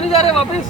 क्यों नहीं जा रहे वापस?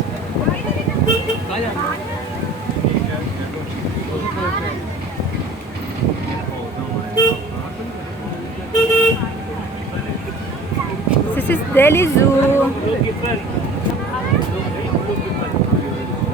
This is Delhi Zoo.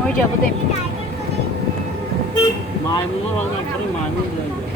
Hoca bu demiş. maymunlar onlar buraya maymun diyorlar.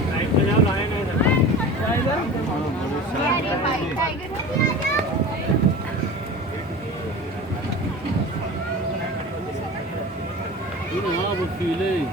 Yine ha bu file.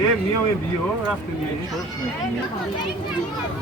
یه میام بیرون رفتیم یه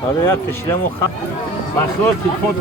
حالا یک کشیدم و خط بخور تلفن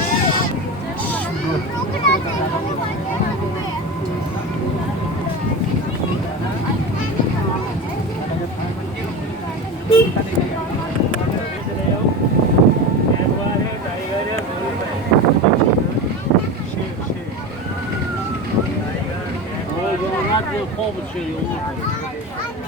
خوب şey olur.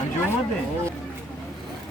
انجا اومده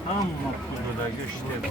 هم خدا گشته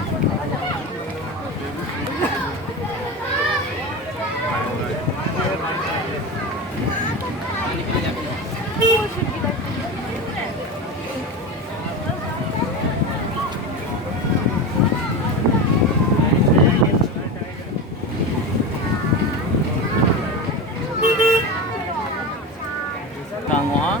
Kangoha.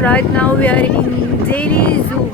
Right now we are in Delhi Zoo.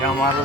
یا ما رو